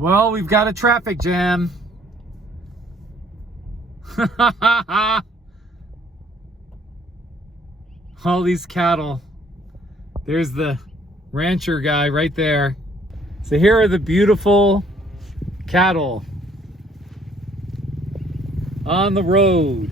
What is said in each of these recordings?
Well, we've got a traffic jam. All these cattle. There's the rancher guy right there. So here are the beautiful cattle on the road.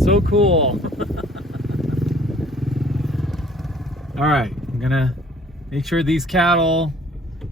So cool. All right, I'm gonna make sure these cattle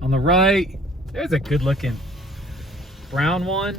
on the right, there's a good looking brown one.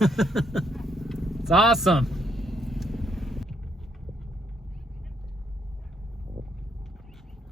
It's awesome.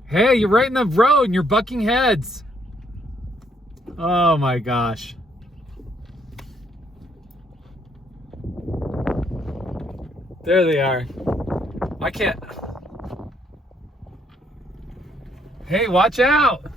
Hey, you're right in the road and you're bucking heads. Oh my gosh. There they are. I can't. Hey, watch out.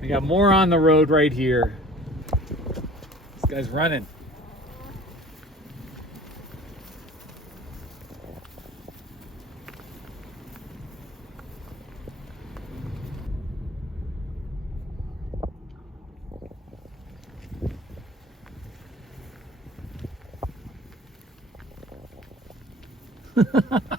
We got more on the road right here. This guy's running.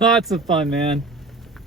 Lots of fun, man.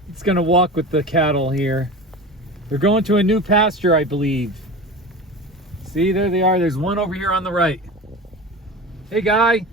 It's gonna walk with the cattle here. They're going to a new pasture, I believe. See, there they are. There's one over here on the right. Hey, guy.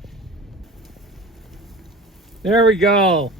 There we go.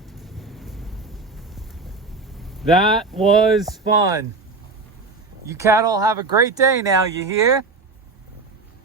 That was fun. You cattle have a great day now, you hear?